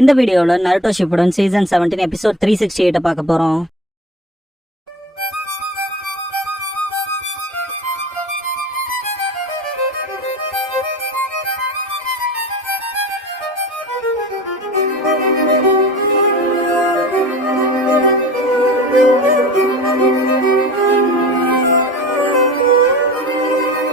இந்த வீடியோல Naruto Shippuden season 17 episode 368 பார்க்க போறோம்.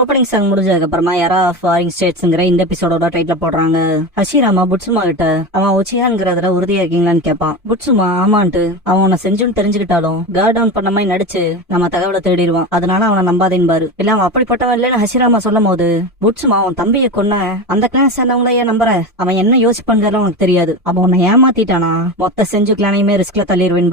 ஓப்பனிங் சாங் முடிஞ்சதுக்கு அப்புறமா யாரா ஃபாரின் ஸ்டேட்ஸ்ங்கிற இந்த எபிசோடோட டைட்டில் போடுறாங்க. ஹஷிராமா புட்சுமா கிட்ட அவன் உச்சியாங்கிறதுல உறுதியா இருக்கீங்களான்னு கேட்பான். புட்சுமா ஆமான்ட்டு அவன் உன்னை செஞ்சுன்னு தெரிஞ்சுக்கிட்டாலும் கார்ட் டவுன் பண்ண மாதிரி நடிச்சு நம்ம தகவலை தேடிடுவான், அதனால அவனை நம்பாதேன்பாரு. இல்ல அவன் அப்படிப்பட்டவன் இல்லைன்னு ஹஷிராமா சொல்லும் போது புட்சுமா அவன் தம்பியை கொன்ன அந்த கிளாஸ் சேர்ந்தவங்கள ஏன் நம்புற, அவன் என்ன யோசிப்பாங்கிறத உனக்கு தெரியாது, அவன் உன்னை ஏமாத்திட்டானா மொத்த செஞ்சு கிளானையுமே ரிஸ்க்ல தள்ளிடுவேன்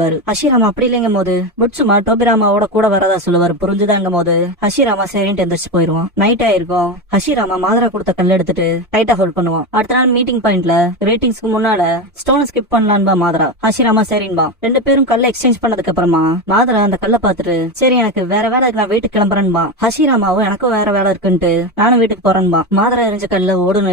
பாரு. ஹஷிராமா அப்படி இல்லைங்கும் போது புட்சுமா டோபிராமாவோட கூட வரதா சொல்லுவாரு. புரிஞ்சுதாங்கும் போது ஹஷிராமா சரின்ட்டு எந்திரிச்சு போயிருவான். நைட் ஆயிருக்கும். ஹஷிராமா மாதரா கொடுத்த கல் எடுத்துட்டு டைட்டா ஹோல்ட் பண்ணுவான். அடுத்த நாள் மீட்டிங் பாயிண்ட்ல ரேட்டிங்ஸ்க்கு முன்னால ஸ்டோன் ஸ்கிப் பண்ணலான்பா மாதரா. ஹஷிராமா சரின்பா. ரெண்டு பேரும் கல்ல எக்ஸ்சேஞ்ச் பண்ணதுக்கு அப்புறமா மாதரா அந்த கல்ல பாத்துட்டு சரி எனக்கு வேற வேலை இருக்கு, நான் வீட்டுக்கு கிளம்புறேன்பா. ஹஷிராமாவும் எனக்கும் வேற வேலை இருக்குன்ட்டு நானும் வீட்டுக்கு போறேன்பா. மாதரா எரிஞ்ச கல்ல ஓடுன்னு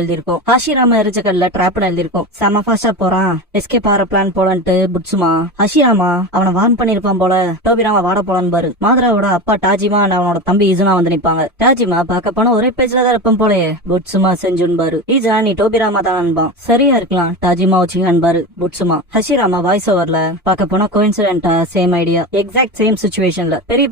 எழுதிருக்கும், ஹஷிராமா எரிஞ்ச கல்ல டிராப்னு எழுதிருக்கும். செம ஃபாஸ்டா போறான், எஸ்கேப் ஆற பிளான் போலன்ட்டு புட்சுமா ஹஷிராமா அவனை வார்ன் பண்ணிருப்பான் போல டோபிராமா வாட போலான்னு பாரு. மாதராவோட அப்பா டாஜிமா அவனோட தம்பி இசுனா வந்து நிப்பாங்க. டாஜிமா பாக்க போனா ஒரே பேஜ்ல தான் இருப்போம் போலே. புட்சுமா செஞ்சுன்பாரு. ஈஜா நீ டோபிராமா தான் அன்பா. சரியா இருக்கலாம் டாஜிமா வச்சுக்கான்பாரு புட்சுமா. ஹஷிராமா வாய்ஸ் ஓவர்ல பாக்க போனா கோயின்சிடென்டா சேம் ஐடியா, எக்ஸாக்ட் சேம் சிச்சுவேஷன்ல பெரிய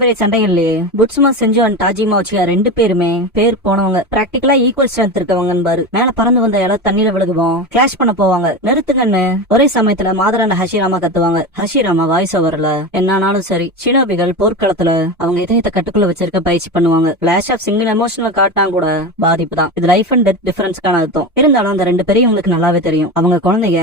பெரிய சண்டைகள்லயே புட்சுமா செஞ்சு அண்ட் டாஜிமா வச்சுக்க ரெண்டு பேருமே பேர் போனவங்க, பிராக்டிகலா ஈக்குவல் ஸ்ட்ரென்த் இருக்கவங்கன்னு. மேல பறந்து வந்த இடம் தண்ணியில விழுகுவோம், கிளாஷ் பண்ண போவாங்க, நிறுத்துங்கன்னு ஒரே சமயத்துல மாதரா ஹஷிராமா கத்துவாங்க. ஹஷிராமா வாய்ஸ் ஓவர்ல என்னானாலும் சரி ஷினோபிகள் போர்க்களத்துல அவங்க இதயத்தை கட்டுக்குள்ள வச்சிருக்க பயிற்சி பண்ணுவாங்க. பிளாஷ் ஆஃப் சிங்கிள் எமோஷனல் காட்டினா கூட பாதிப்பு தான், இது லைஃப் அண்ட் டெத் டிஃபரன்ஸ்க்கான அர்த்தம். இருந்தாலும் அந்த ரெண்டு பேரும் உங்களுக்கு நல்லாவே தெரியும் அவங்க குழந்தைங்க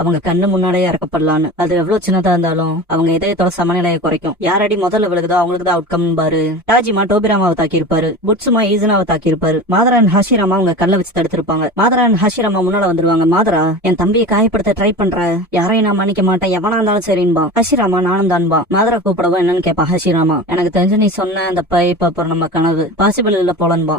அவங்க கண்ணு முன்னாடியே இறக்கப்படலான்னு. அது எவ்வளவு சின்னதா இருந்தாலும் அவங்க இதயத்தோட சமநிலையை குறைக்கும். யாரடி முதல்ல விழுகுதோ அவங்களுக்கு தான் அவுட்கம் பாரு. டாஜிமா டோபிராமாவை தாக்கி இருப்பாரு, புட்சுமா ஈசனாவை தாக்கி இருப்பாரு. மாதரா அண்ட் ஹஷிராமா அவங்க கல்ல வச்சு தடுத்திருப்பாங்க. மாதரா அண்ட் ஹஷிராமா முன்னால வந்துருவாங்க. மாதரா என் தம்பியை காயப்படுத்த ட்ரை பண்ற, யாரையும் நான் மன்னிக்க மாட்டேன், எவனா இருந்தாலும் சரின்பா. ஹஷிராமா நானும் தான்பா. மாதரா கூப்பிடவும் என்னன்னு கேப்பா ஹஷிராமா. எனக்கு தெரிஞ்சு நீ சொன்ன அந்த பைப் அப்புறம் நம்ம கனவு பாசிபிள் இல்ல போலன்பா.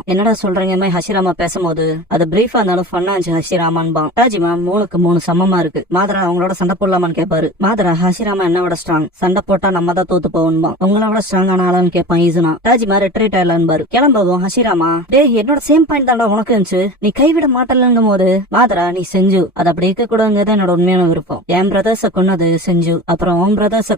என்னடா சொல்றீங்க ஹஷிராமா பேசும்போது அது பிரீஃபா இருந்தாலும் ஃபன்னா இருந்துச்சு ஹஷிராமான்பா. டாஜிமா 3க்கு 3 சமமா இருக்கு. மாதரா அவங்களோட சண்டை போடலாமான்னு கேட்பாரு. மாதரா ஹஷிராமா என்னோட ஸ்ட்ராங், சண்டை போட்டா நம்ம தான் தோத்து போவோம்பா. உங்களோட ஸ்ட்ராங் ஆனாலும் கேட்பான் ஈசுனா. டாஜிமா ரெட்ரீட் ஆயிடலான்பாரு. கிளம்பவும் ஹஷிராமா டே என்னோட சேம் பாயிண்ட் தாண்டா உனக்கு இருந்துச்சு, நீ கைவிட மாட்டலங்கும் போது மாதரா நீ செஞ்சு அது அப்படி இருக்க கூடாதுங்கிறது என்னோட உண்மையான விருப்பம். என் பிரதர்ஸ கொன்னது செஞ்சு, அப்புறம் உன் பிரதர்ஸ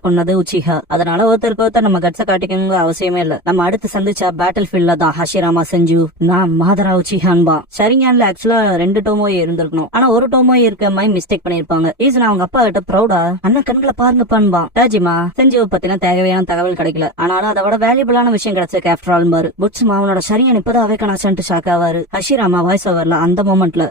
கொன்னது உச்சிஹா. அதனால ஒருத்தருக்கு ஒருத்தர் நம்ம கட்ச காட்டிக்கங்க அவசியமே இல்ல. நம்ம அடுத்து சந்திச்சா பேட்டில் ஃபீல்ட்ல தான் ஹஷிராமா செஞ்சு நான் மாதரா உச்சிஹான்பா. ஷரிங்கான்ல ஆக்சுவலா 2 டோமோய் இருந்திருக்கணும், ஆனா ஒரு டோமோய் இருக்க மாதிரி மிஸ்டேக் பண்ணிருப்பாங்க. ஈசனா அவங்க அப்பா கிட்ட ப்ரௌடா அண்ணன் கண்களை பாருங்கப்பான்பா. டாஜிமா செஞ்சுவை பத்தின தேவையான தகவல் கிடைக்கல, ஆனாலும் அதோட வேல்யூபிளான விஷயம் கிடைச்சிருக்கு ஆஃப்டர் ஆல் பாரு. புட்சுமா அவனோட ஷரிங்கன் இப்பதான் அவேக்கன் ஆச்சுன்ட்டு ஷாக் ஆவாரு. ஹஷிராமா வாய்ஸ் ஓவர்ல அந்த மொமெண்ட்ல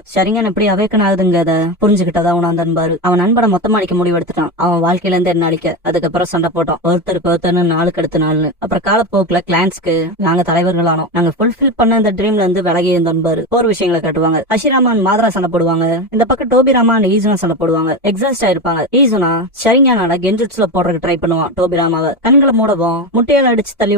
ஷரிங்கன் எப்படி அவேக்கன் ஆகுதுங்கிறத புரிஞ்சுக்கிட்டதா உணர்ந்தன் பாரு. அவன் நண்பனை மொத்தமா அடிக்க முடிவு எடுத்துட்டான். அவன் வாழ்க்கையில இருந்து என்ன அடிக்க. அதுக்கப்புறம் சண்டை போட்டோம், ஒருத்தருக்கு ஒருத்தர் நாளுக்கு அடுத்த நாள்னு. அப்புறம் காலப்போக்குல கிளான்ஸ்க்கு நாங்க தலைவர்கள் ஆனோம். நாங்க ஃபுல்ஃபில் பண்ண இந்த ட்ரீம்ல இருந்து விலகி இருந்தோம் பாரு. போர் விஷயங்களை காட்டுவாங்க. ஹஷிராமா மாதரா சண்டை போடுவாங்க, இந்த பக்கம் டோபிராமா ஈசுனா சண்டை போடுவாங்க. எக்ஸாஸ்ட் ஆயிருப்பாங்க. ஈசுனா ஷரிங்கானால கென்ஜுட்ஸ்ல போடுறதுக்கு ட்ரை பண்ணுவான். டோபிராமாவை கண்களை மூடவும் முட்டையால அடிச்சு தள்ளி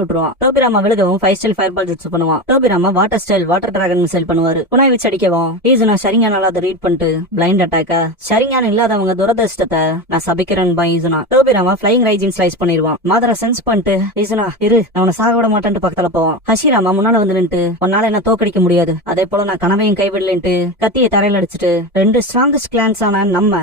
விட்டுருவான். டோபிராமா விழுகவும் 5 ஸ்டைல் ஃபயர் பால் ஜுட்ஸ் பண்ணுவான். Tobirama water style water dragon missile பண்ணுவாரு. புனாய் வச்சு அடிக்கவும் ஈசுனா ஷரிங்கானால அதை ரீட் பண்ணிட்டு பிளைண்ட் அட்டாக்கா ஷரிங்கான் இல்லாதவங்க துரதிருஷ்டத்தை நான் சபிக்கிறேன் பா ஈசுனா. டோபிராமா ஃபிளைங் ரைஜிங் ஸ்லைஸ் பண்ணிடுவான். மாதரா சென்ஸ் பண்ணிட்டு ஈசுனா இரு நான் உன்னை சாக விட மாட்டேன்ட்டு பக்கத்துல போவான். ஹஷிராமா முன்னால வந்து நின்று உன்னால என்ன தோக்கடிக்க முடியாது, அதே போல நான் கனவையும் கைவிடலன்ட்டு கத்தியை தரையில அடிச்சுட்டு 2 ஸ்ட்ராங்கஸ்ட் கிளான்ஸ் ஆன நம்ம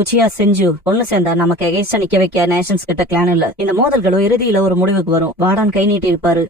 உச்சியா செஞ்சு ஒண்ணு சேர்ந்தா நமக்கு எகென்ஸ்டா நிக்க வைக்க நேஷன்ஸ் கிட்ட கிளான் இல்ல. இந்த மோதல்களும் இறுதியில ஒரு முடிவுக்கு வரும். வாடான் கை நீட்டி இருப்பாரு.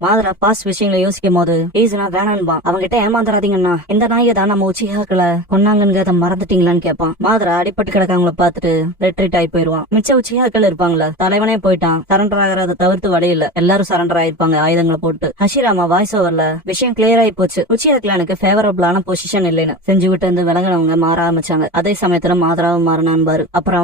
மாதரா பாஸ்ட் விஷயங்களை யோசிக்கும் போது ஈசுனா வேணான்பா. அவங்கிட்ட ஏமாந்துறாதீங்கன்னா இந்த நாயை தான் நம்ம உச்சிஹாக்களை கொன்னாங்கிறத மறந்துட்டீங்களான்னு கேட்பான். மாதரா அடிப்பட்டு கிடக்காங்கள பாத்துட்டு ரெட்ரீட் ஆகி போயிருவான். மிச்ச உச்சிஹாக்கள் இருப்பாங்களா, தலைவனே போயிட்டான், சரண்டர் ஆகிறத தவிர்த்து வழியில எல்லாரும் சரண்டர் ஆயிருப்பாங்க ஆயுதங்களை போட்டு. ஹஷிராமா வாய்ஸ் ஓவர்ல விஷயம் கிளியர் ஆகி போச்சு, உச்சிஹா கிளானுக்கு ஃபேவரபிளான பொசிஷன் இல்லைன்னு. செஞ்சு விட்டு இருந்து விலகினவங்க மாற ஆரம்பிச்சாங்க. அதே சமயத்துல மாதராவும் மாறினான்பாரு. அப்புறம்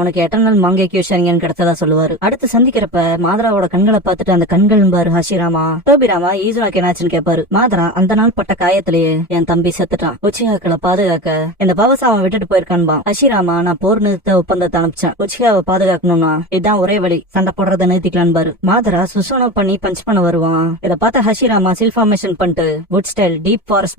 அவனுக்கு எட்டர்னல் மாங்கேக்கியோ ஷரிங்கன் கிடைச்சதா சொல்லுவாரு. அடுத்து சந்திக்கிறப்ப மாதராவோட கண்களை பார்த்துட்டு அந்த கண்கள் பாரு ஹஷிராமா டோபிராமா ஈசுனாக்கு என்னாச்சுன்னு கேட்பாரு. மாதரா அந்த நாள் பட்ட காயத்திலேயே என் தம்பி செத்துட்டான். உச்சிகாக்களை பாதுகாக்க இந்த பவச அவன் விட்டுட்டு போயிருக்கான்பா. ஹஷிராமா நான் போர் நிறுத்த ஒப்பந்தத்தை அனுப்பிச்சேன். உச்சிகாவை பாதுகாக்கணும்னா இதுதான் ஒரே வழி, சண்டை போடுறத நிறுத்திக்கலான்னு பாரு. மாதரா சுசோனோ பண்ணி பஞ்ச் பண்ண வருவான். இத பார்த்த ஹஷிராமா சில்ஃபார்மேஷன் பண்ணிட்டு would style deep forest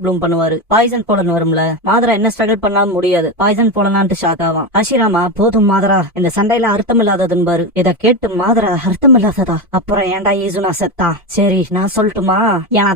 Bloom பண்ணுவாரு. பாய்சன் போலன்னு வரும்ல, மாதரா என்ன ஸ்ட்ரகிள் பண்ணாலும் முடியாது, பாய்சன் போலனான்ட்டு ஷாக் ஆவான். ஹஷிராமா போதும் மாதரா இந்த சண்டையில அர்த்தம் இல்லாததுன்னு பாரு. இத கேட்டு மாதரா அர்த்தம் இல்லாததா, அப்புறம் ஏன்டா ஈசுனா செத்தான்? சரி நான் சொல்லட்டுமா, ஏன்னா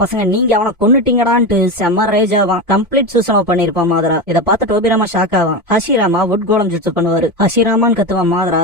பசங்க நீங்க அவனை கொன்னுட்டீங்கடான்ட்டு செம்ம ரேஜ் ஆவான். கம்ப்ளீட் சூசனோ பண்ணிருப்பான் மாதரா. இத பார்த்து டோபிராமா ஷாக் ஆவான். ஹஷிராமா வுட் கோலம் ஜுட்சு பண்ணுவாரு. ஹஷிராமான்னு கத்துவான் மாதரா.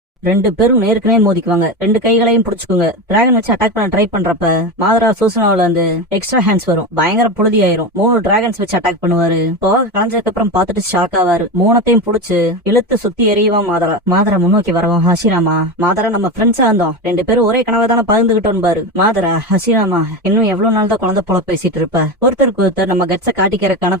ரெண்டு பேரும் நேருக்குனே மோதிக்குவாங்க. ரெண்டு கைகளையும் புடிச்சுக்குங்க. டிராகன் வச்சு அட்டாக் பண்ண ட்ரை பண்றப்ப மாதரா சூசனாவில இருந்து எக்ஸ்ட்ரா ஹேண்ட்ஸ் வரும். பயங்கர புழுதி ஆயிரும். 3 டிராகன்ஸ் வச்சு அட்டாக் பண்ணுவாரு. போக கலைஞ்சதுக்கு அப்புறம் பாத்துட்டு ஷாக் ஆவாரு. 3த்தையும் புடிச்சு இழுத்து சுத்தி எறியவான் மாதரா. மாதரா முன்னோக்கி வரவும் ஹஷிராமா மாதரா நம்ம ஃப்ரெண்ட்ஸா இருந்தோம், 2 பேரும் ஒரே கனவை தானே பகிர்ந்துகிட்டோம் பாரு. மாதரா ஹஷிராமா இன்னும் எவ்வளவு நாள் தான் குழந்தை போல பேசிட்டு இருப்ப, ஒருத்தருக்கு ஒருத்தர் நம்ம கட்ஸ காட்டிக்கிறதுக்கான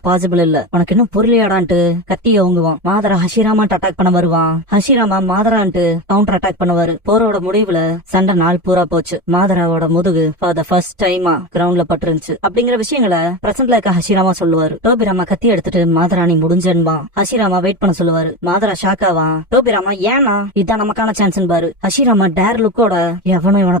பாசிபிள் இல்ல, உனக்கு இன்னும் புரியலையாடான்ட்டு கத்தி ஓங்குவான். மாதரா ஹஷிராமான்ட்டு அட்டாக் பண்ண வருவான். ஹஷிராமா மாதரான்ட்டு கவுண்டர் அட்டாக் பண்ணுவாரு. போரோட முடிவுல சண்டை நாள் பூரா போச்சு. மாதராவோட முதுகு ஃபார் த ஃபர்ஸ்ட் டைமா கிரவுண்ட்ல பட்டுருந்துச்சு. அப்படிங்கிற விஷயங்களை பிரசன்ட்ல இருக்க ஹஷிராமா சொல்லுவாரு. டோபிராமா கத்தி எடுத்துட்டு மாதராணி முடிஞ்சன்பா. ஹஷிராமா வெயிட் பண்ண சொல்லுவாரு. மாதரா ஷாக் ஆவான். டோபிராமா ஏன்னா இதான் நமக்கான சான்ஸ் பாரு. ஹஷிராமா டேர் லுக்கோட எவனும் இவனை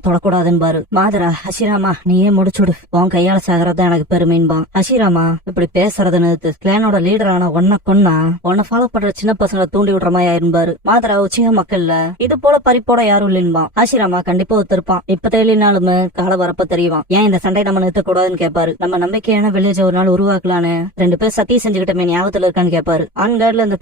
தொடக்கூடாதுன்னு பாரு. மாதரா ஹஷிராமா நீயே முடிச்சுடு, உன் கையால சாகறதா எனக்கு பெருமைன்பா. ஹஷிராமா இப்படி பேசுறத நிறுத்து, கிளானோட லீடரான ஒன்ன கொன்னா உன்னை ஃபாலோ பண்ற சின்ன பசங்களை தூண்டி விடுற மாதிரி ஆயிருப்பாரு. மாதரா உச்சிக மக்கள்ல இது போல பறிப்போட யாரும் இல்லைன்பா. ஹஷிராமா கண்டிப்பா ஒத்துருப்பான். இப்ப தெரியலனாலுமே கால வரப்ப தெரியவான். ஏன் இந்த சண்டை நம்ம நிறுத்த கூடாதுன்னு கேட்பாரு. நம்ம நம்பிக்கையான வில்லேஜ் ஒரு நாள் உருவாக்கலான்னு 2 பேர் சத்தியம் செஞ்சுக்கிட்டமே ஞாபகத்துல இருக்கான்னு கேட்பாரு. ஆன்கார்ட்ல இந்த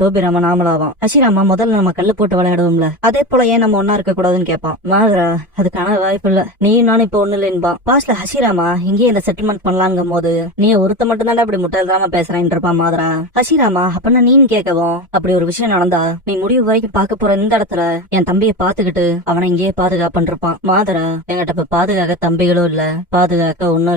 டோபிராமா நாமலாவான். ஹஷிராமா முதல்ல நம்ம கல்லு போட்டு விளையாடுவோம்ல, அதே போல ஏன் நம்ம ஒன்னா இருக்க கூடாதுன்னு கேட்பான். மாதரா அதுக்கான வாய்ப்பு இல்ல, நீ நானும் இப்ப ஒண்ணு இல்லைன்பா. பாஸ்ட்ல ஹஷிராமா இங்கே இந்த செட்டில்மெண்ட் பண்ணலாங்கும் போது நீ ஒருத்த மட்டும் தான் இப்படி முட்டாள்தாம பேசுறேன் இருப்பான் மாதரா. ஹஷிராமா அப்படின்னா நீன்னு கேட்கவும், அப்படி ஒரு விஷயம் நடந்தா நீ முடிவு வரைக்கும் பாக்க போற இந்த இடத்துல என் தம்பியை பாத்துக்கிட்டு அவனை இங்கேயே பாதுகாப்புன்னு இருப்பான். மாதரா என்கிட்ட இப்ப பாதுகாக்க தம்பிகளும் இல்ல, பாதுகாக்க ஒன்னும்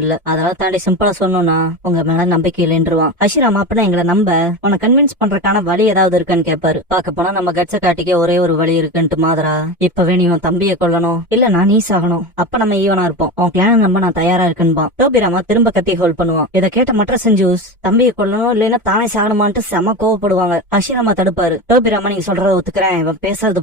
இல்ல, அதெல்லாம் தாண்டி சிம்பிளா சொன்னோம்னா உங்க மேல நம்பிக்கை இல்லைன்றுவான். ஹஷிராமா அப்படின்னா எங்களை நம்ப உன்னை கன்வின்ஸ் பண்றதுக்கான வழி ஏதாவது இருக்கான்னு கேட்பாரு. பாக்க போனா நம்ம கட்ச காட்டிக்க ஒரே ஒரு வழி இருக்குன்ட்டு மாதரா இப்பவே நீ உன் தம்பியை கொல்லணும் இல்ல நான் நீ சாகணும், அப்ப நம்ம ஈவனா இருப்போம், உன் கிளான நம்ப நான் தயாரா இருக்குன்பான். டோபிராமா திரும்ப கத்தி ஹோல்ட் பண்ணுவான். இதை கேட்ட மற்ற செஞ்சூஸ் தம்பியை கொல்லணும் இல்லைன்னா தானே சாகணுமான்ட்டு செம கோவப்படுவாங்க. ஹஷிராமா தடுப்பாரு. டோபிராமா நீங்க சொல்றத ஒத்துக்கிறேன், இவன் பேசுறது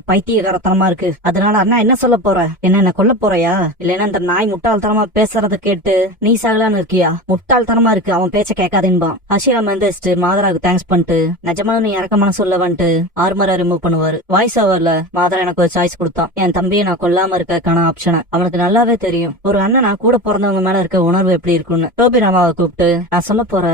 பைத்தியகாரத்தனமா இருக்கு, அதனால அண்ணா என்ன சொல்ல போற, என்ன கொல்ல போறையா இல்லன்னா இந்த நாய் முட்டாள்தனமா பேசுறத கேட்டு நீ சாகலான்னு இருக்கியா, முட்டாள்தனமா இருக்கு அவன் பேச்ச கேட்காதேன்பான். ஹஷிராமா எந்திரிச்சிட்டு மாதராவுக்கு தேங்க்ஸ் பண்ணிட்டு நிஜமா நீ இறக்கமான சொல்ல வந்துட்டு ஆர்மரை ரிமூவ் பண்ணுவாரு. வாய்ஸ் ஓவர்ல மாதரா எனக்கு ஒரு சாய்ஸ் கொடுத்தான், என் தம்பியை நான் கொல்லாம இருக்கக்கான ஆப்ஷனை. அவனுக்கு நல்லாவே தெரியும் ஒரு அண்ணனா கூட பிறந்தவங்க மேல இருக்க உணர்வு எப்படி இருக்கும்னு. டோபிராமாவை கூப்பிட்டு நான் சொல்ல போற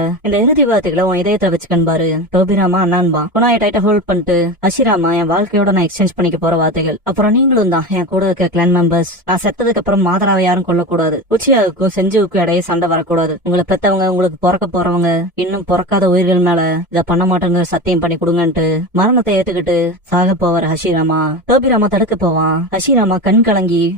இந்த இறுதி வார்த்தைகளை உன் இதயத்தை வச்சுக்கன்னு பாரு. டோபிராமா அண்ணான்பா. குணாயை டைட்டா ஹோல்ட் பண்ணிட்டு ஹஷிராமா என் வாழ்க்கையோட நான் எக்ஸ்சேஞ்ச் பண்ணிக்க போற வார்த்தைகள், அப்புறம் நீங்களும் தான் என் கூட இருக்க கிளான் மெம்பர்ஸ், நான் செத்ததுக்கு அப்புறம் மாதராவை யாரும் கொல்லக்கூடாது, உச்சியாவுக்கும் செஞ்சுவுக்கும் இடையே சண்டை வரக்கூடாது, உங்களை பெத்தவங்க உங்களுக்கு பிறக்க போறவங்க இன்னும் பிறக்காத உயிர்கள் மேல இத பண்ண மாட்டேங்கிற சத்தியம் பண்ணி கொடுங்கன்ட்டு மரணத்தை ஏத்துக்கிட்டு சாக போவார் ஹஷிராமா. டோபிராமா தடுக்க போவான். ஹஷிராமா கண் கலங்கி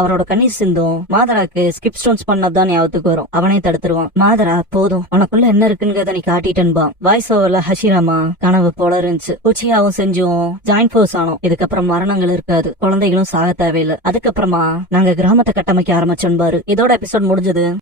அவரோட கண்ணீர் சிந்தும். மாதராக்கு ஸ்கிப் ஸ்டோன்ஸ் பண்ணதான் ஞாபகத்துக்கு வரும். அவனே தடுத்துருவான். மாதரா போதும் உனக்குள்ள என்ன இருக்குங்கிறத நீ காட்டிட்டேன்பான். வாய்ஸ் ஓவர்ல ஹஷிராமா கனவு போல இருந்துச்சு, உச்சியாவும் செஞ்சும் ஜாயின் ஃபோர்ஸ் ஆனோம், இதுக்கப்புறம் மரணங்கள் இருக்காது, குழந்தைகளும் சாக தேவையில்லை, அதுக்கப்புறமா நாங்க கிராமத்தை கட்டமைக்க ஆரம்பிச்சோம் பாரு. இதோட எபிசோட் முடிஞ்சது.